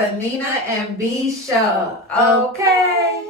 the Nina and B Show. Okay.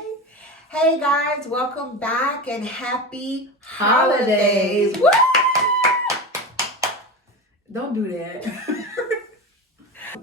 Hey guys, welcome back and happy holidays. Woo! Don't do that.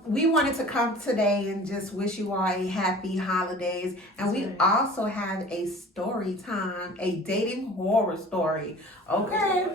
We wanted to come today and just wish you all a happy holidays. And we also have a story time, a dating horror story. Okay.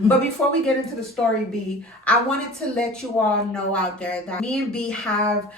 But before we get into the story, B, I wanted to let you all know out there that me and B have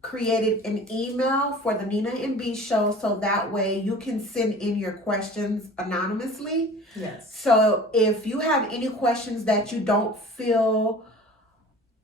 created an email for the Nina and B Show, so that way you can send in your questions anonymously. Yes. So if you have any questions that you don't feel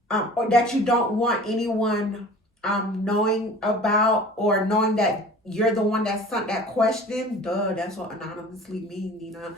or that you don't want anyone knowing about, or knowing that you're the one that sent that question, that's what anonymously means, Nina.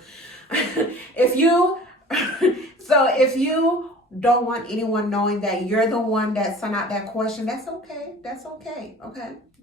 if you don't want anyone knowing that you're the one that sent out that question, that's okay.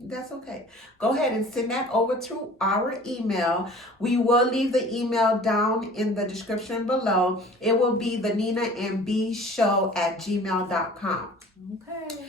That's okay. Go ahead and send that over to our email. We will leave the email down in the description below. It will be the ninaandbshow@gmail.com. Okay.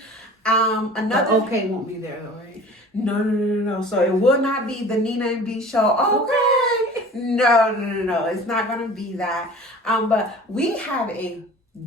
Another okay won't be there though, right? No. So it will not be the Nina and B Show. Okay. No. It's not gonna be that. But we have a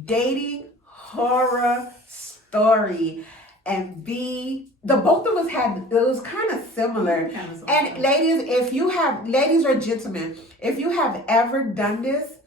dating horror story, and the both of us had, it was kind of similar. And ladies or gentlemen, if you have ever done this,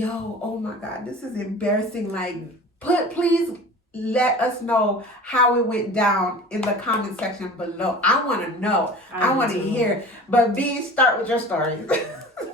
oh my God, this is embarrassing. Like, please let us know how it went down in the comment section below. I want to know. I want to hear. But B, start with your story.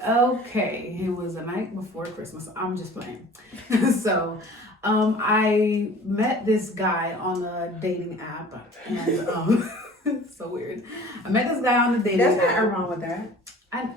Okay, it was the night before Christmas. I'm just playing. So, I met this guy on a dating app, and it's so weird. I met this guy on a dating app. There's nothing wrong with that.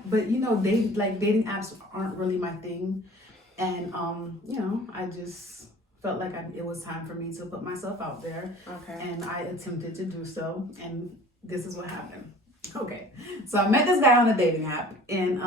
But dating apps aren't really my thing, and I just felt like it was time for me to put myself out there. Okay. And I attempted to do so, and this is what happened. Okay, so I met this guy on a dating app, and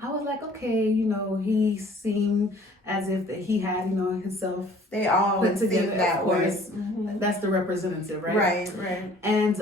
I was like, okay, he seemed as if that he had, himself. They all put together that way. Mm-hmm. That's the representative, right? Right. And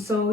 so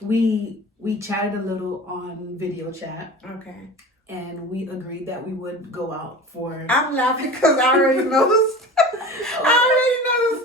we chatted a little on video chat. Okay. And we agreed that we would go out for. I'm laughing because I already know the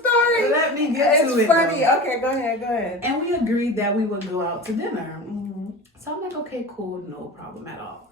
story. Let me get to it. It's funny. Though. Okay, go ahead. And we agreed that we would go out to dinner. Mm-hmm. So I'm like, okay, cool, no problem at all.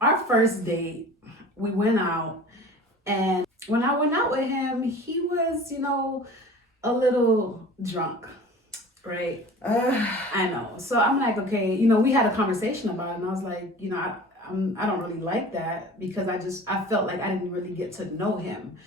Our first date, we went out, and when I went out with him, he was, a little drunk, right? I know. So I'm like, okay, we had a conversation about it, and I was like, I don't really like that, because I felt like I didn't really get to know him.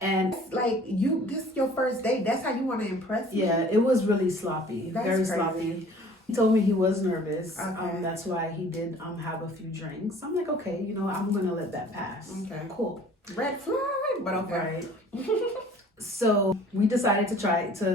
And like this is your first date. That's how you want to impress me? Yeah, it was really sloppy. That's very crazy. Sloppy. He told me he was nervous. Okay. That's why he did have a few drinks. I'm like, okay, I'm gonna let that pass. Okay. Cool. Red flag, but okay. Right. So we decided to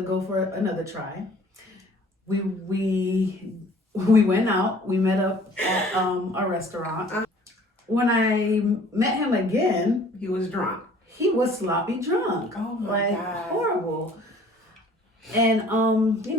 go for another try. We went out. We met up at a restaurant. When I met him again, he was drunk. He was sloppy drunk. Oh my God. Horrible. And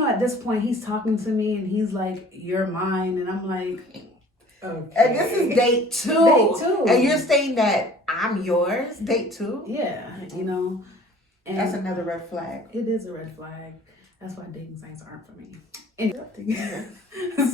at this point he's talking to me and he's like, "You're mine," and I'm like, okay. And this is date two. And you're saying that I'm yours? Date 2? Yeah, And that's another red flag. It is a red flag. That's why dating sites aren't for me. Anyway.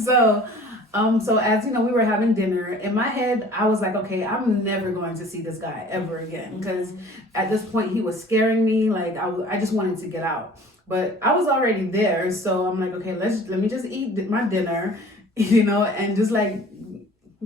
So as we were having dinner, in my head I was like, okay, I'm never going to see this guy ever again, because at this point he was scaring me. Like I just wanted to get out, but I was already there. So I'm like, okay, let me just eat my dinner, and just like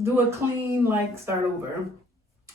do a clean start over,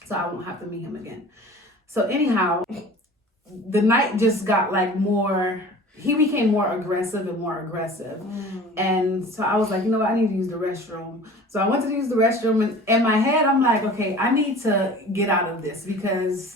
so I won't have to meet him again. So anyhow, the night just got more. He became more aggressive and more aggressive. And so I was like, I need to use the restroom. So I went to use the restroom, and in my head, I'm like, okay, I need to get out of this, because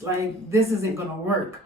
this isn't going to work.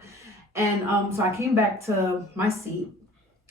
And so I came back to my seat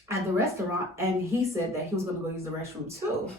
at the restaurant, and he said that he was going to go use the restroom too.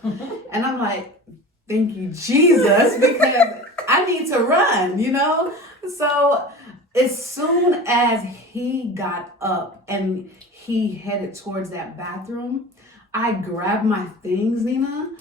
And I'm like, thank you, Jesus, because I need to run, So As soon as he got up and he headed towards that bathroom, I grabbed my things, Nina,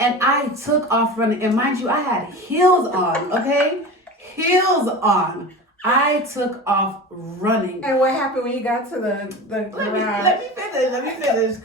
and I took off running. And mind you, I had heels on, okay? Heels on. I took off running. And what happened when you got to the garage? Let me finish.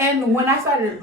And when I started,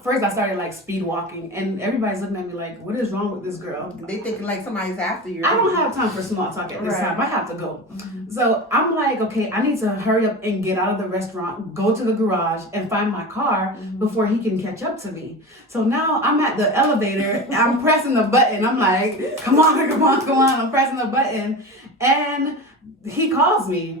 first I started speed walking, and everybody's looking at me like, what is wrong with this girl? They thinking like somebody's after you. I don't have time for small talk at this Right. time. I have to go. So I'm like, okay, I need to hurry up and get out of the restaurant, go to the garage, and find my car before he can catch up to me. So now I'm at the elevator, and I'm pressing the button. I'm like, come on, come on, come on. I'm pressing the button, and he calls me.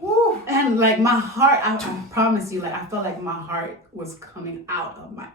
Whew. And my heart, I promise you, I felt like my heart was coming out of my,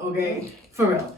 okay, for real.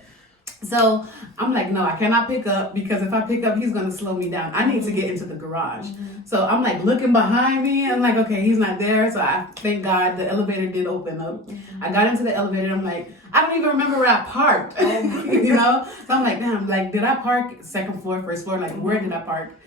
So I'm like, no, I cannot pick up, because if I pick up, he's gonna slow me down. I need to get into the garage. So I'm looking behind me. I'm like, okay, he's not there. So I thank God the elevator did open up. I got into the elevator. I'm like, I don't even remember where I parked. You know? So I'm like, damn, did I park second floor, first floor? Where did I park?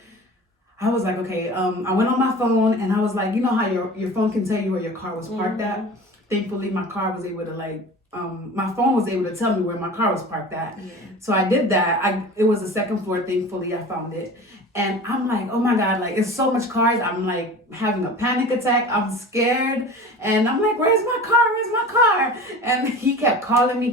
I was like, okay, I went on my phone, and I was like, you know how your phone can tell you where your car was parked at? Thankfully, my car was able to my phone was able to tell me where my car was parked at. Yeah. So I did that. It was the second floor. Thankfully, I found it. And I'm like, oh my God, it's so much cars. I'm having a panic attack. I'm scared. And I'm like, where's my car? Where's my car? And he kept calling me,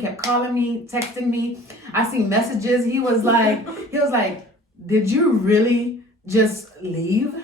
texting me. I see messages. He was like, did you really just leave?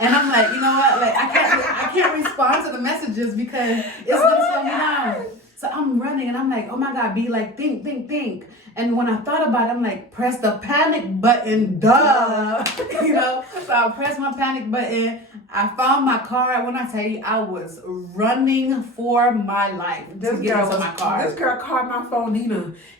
And I'm like, you know what? I can't respond to the messages because it's gonna slow me down. So I'm running, and I'm like, oh my God, think. And when I thought about it, I'm like, press the panic button, duh. You know? So I pressed my panic button. I found my car. When I tell you, I was running for my life to get into my car. This girl called my phone,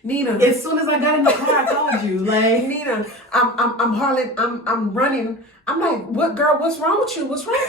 Nina. As soon as I got in the car, I told you, Nina, I'm running. I'm like, what, girl? What's wrong with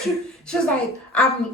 you? She's like, I'm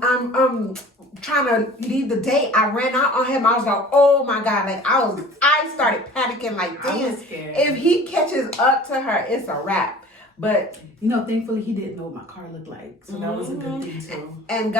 trying to leave the date. I ran out on him. I was like, oh my God. I started panicking I was scared. If he catches up to her, it's a wrap. But thankfully he didn't know what my car looked like. So that was a good thing too. And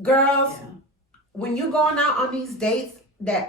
girls, when you're going out on these dates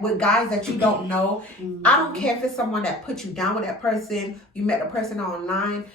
with guys that you don't know, I don't care if it's someone that put you down with that person, you met the person online.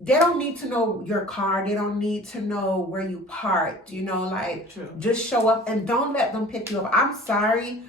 They don't need to know your car. They don't need to know where you parked. True. Just show up and don't let them pick you up. I'm sorry.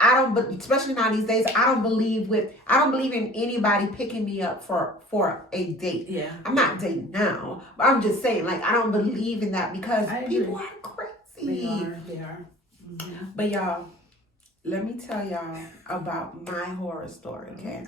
Especially now these days, I don't believe in anybody picking me up for a date. Yeah. I'm not dating now, but I'm just saying, I don't believe in that because people are crazy. They are. Mm-hmm. But y'all, let me tell y'all about my horror story, okay?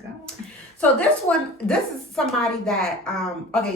So this is somebody that,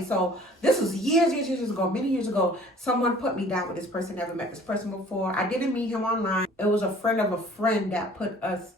so this was years ago, many years ago. Someone put me down with this person, never met this person before. I didn't meet him online. It was a friend of a friend that put us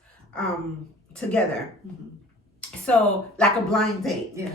together. Mm-hmm. So, a blind date. Yeah.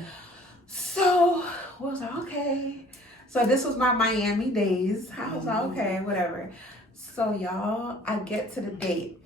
So, I was like, okay. So this was my Miami days. I was like, okay, whatever. So y'all, I get to the date.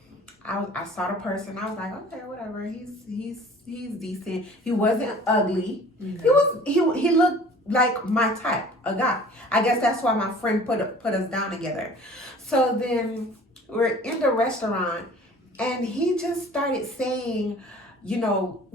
I saw the person. I was like, okay, whatever. He's decent. He wasn't ugly. Mm-hmm. He looked like my type, a guy. I guess that's why my friend put us down together. So then we're in the restaurant, and he just started saying,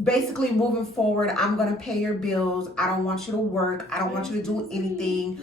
basically moving forward, I'm gonna pay your bills. I don't want you to work. I don't want you to do anything.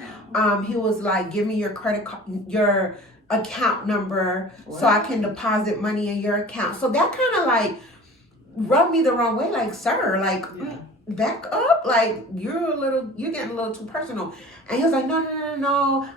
He was like, give me your credit card, your account number, so I can deposit money in your account. So that kind of rubbed me the wrong way. Sir, back up. You're getting a little too personal. And he was like, no.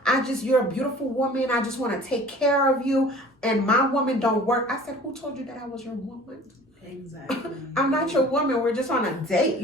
You're a beautiful woman. I just want to take care of you. And my woman don't work. I said, who told you that I was your woman? Exactly. I'm not your woman. We're just on a date,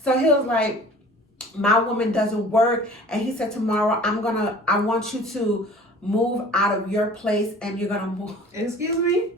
So he was like, my woman doesn't work. And he said, tomorrow I want you to move out of your place, and you're gonna move. Excuse me?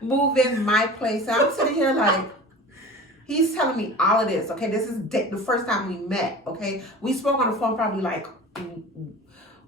Move in my place. And I'm sitting here he's telling me all of this. Okay, this is the first time we met. Okay, we spoke on the phone probably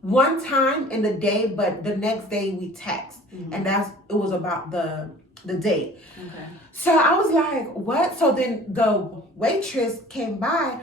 one time in the day, but the next day we text, and it was about the date. Okay. So I was like, what? So then the waitress came by,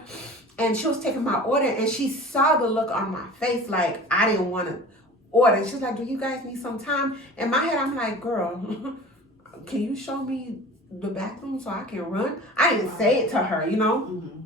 and she was taking my order, and she saw the look on my face like I didn't want to order. She's like, do you guys need some time? In my head, I'm like, girl, can you show me the bathroom so I can run? I didn't say it to her, you know. Mm-hmm.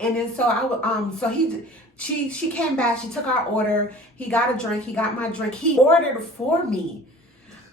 And then she came back, she took our order, he got a drink, he got my drink, he ordered for me.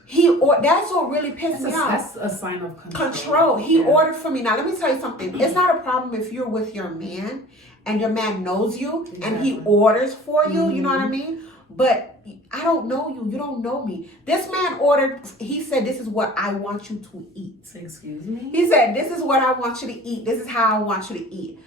That's what really pissed me off. That's a sign of Control. He ordered for me. Now let me tell you something. It's not a problem if you're with your man and your man knows you and he orders for you. You know what I mean? But I don't know you. You don't know me. This man ordered. He said, "This is what I want you to eat." Excuse me? He said, "This is what I want you to eat. This is how I want you to eat."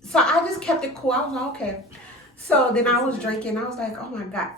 So I just kept it cool. I was like, okay. So then I was drinking. I was like, oh my God.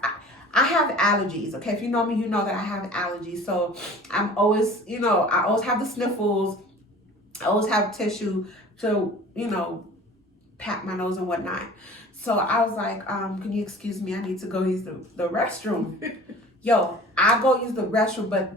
I have allergies, okay? If you know me, you know that I have allergies. So I'm always, I always have the sniffles. I always have tissue to, pat my nose and whatnot. So I was like, can you excuse me? I need to go use the restroom. Yo, I go use the restroom, but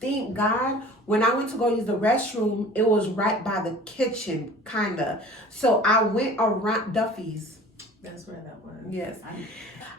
thank God, when I went to go use the restroom, it was right by the kitchen, kind of. So I went around Duffy's. That's where that was. Yes.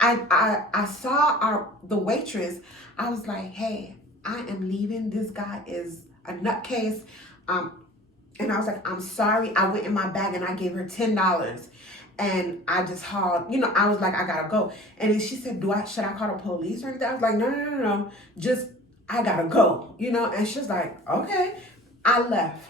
I saw the waitress. I was like, hey, I am leaving. This guy is a nutcase. And I was like, I'm sorry. I went in my bag and I gave her $10. And I just hauled, I was like, I gotta go. And then she said, should I call the police or anything? I was like, no. Just, I gotta go, And she's like, okay. I left.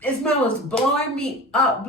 This man was blowing me up.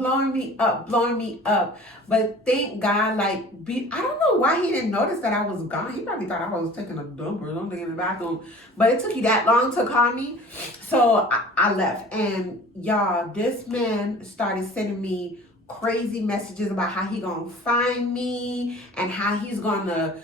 But thank God, I don't know why he didn't notice that I was gone. He probably thought I was taking a dump or something in the bathroom. But it took you that long to call me. So I left. And y'all, this man started sending me crazy messages about how he gonna find me and how he's gonna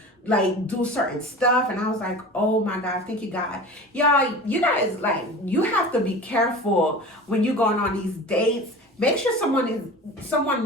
do certain stuff. And I was like, oh my God, thank you, God. Y'all, you guys, you have to be careful when you're going on these dates. Make sure someone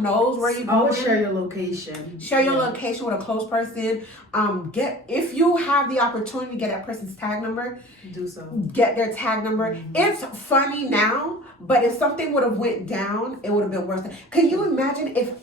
knows where you're going. Always share your location. Share your location with a close person. If you have the opportunity to get that person's tag number, do so. Get their tag number. Mm-hmm. It's funny now, but if something would have went down, it would have been worse. Can you imagine if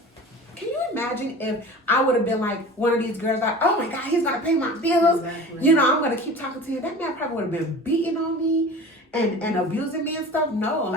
I would have been like one of these girls, like, oh my God, he's gonna pay my bills. Exactly. I'm gonna keep talking to him. That man probably would have been beating on me and abusing me and stuff. No,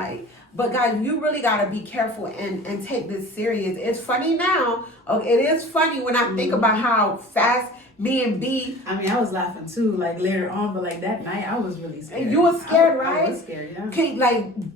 but guys, you really gotta be careful and take this serious. It's funny now. Okay, it is funny when I think about how fast me and B. I mean, I was laughing too, later on, but that night I was really scared. You were scared, right? I was scared, yeah. Okay,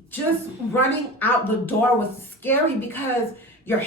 just running out the door was scary because you're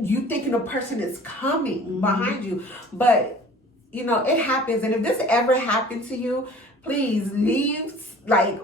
you thinking a person is coming behind you. But it happens. And if this ever happened to you, please leave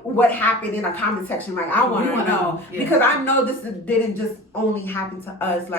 what happened in a comment section. I want to know. Yeah. Because I know this didn't just only happen to us.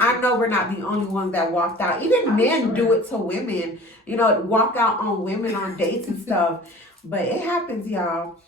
I know we're not the only ones that walked out. Even men do it to women, walk out on women on dates and stuff. But it happens, y'all.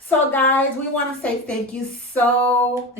So guys, we want to say thank you so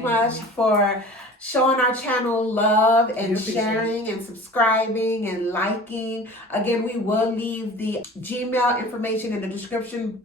much for showing our channel love and sharing and subscribing and liking. Again, we will leave the Gmail information in the description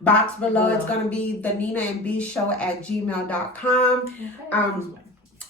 box below. It's going to be the NinaandBShow@gmail.com.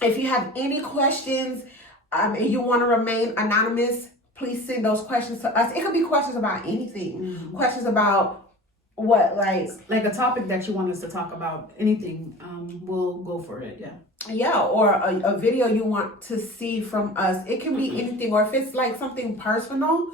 If you have any questions and you want to remain anonymous, please send those questions to us. It could be questions about anything. Questions about what, a topic that you want us to talk about, anything, we'll go for it. Yeah, or a video you want to see from us. It can be anything, or if it's something personal,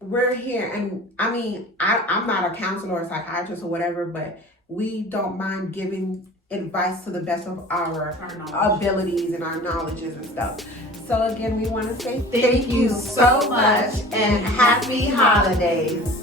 we're here. And I mean, I'm not a counselor or a psychiatrist or whatever, but we don't mind giving advice to the best of our abilities and our knowledges and stuff. So again, we want to say thank you so much and happy holidays.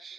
Show.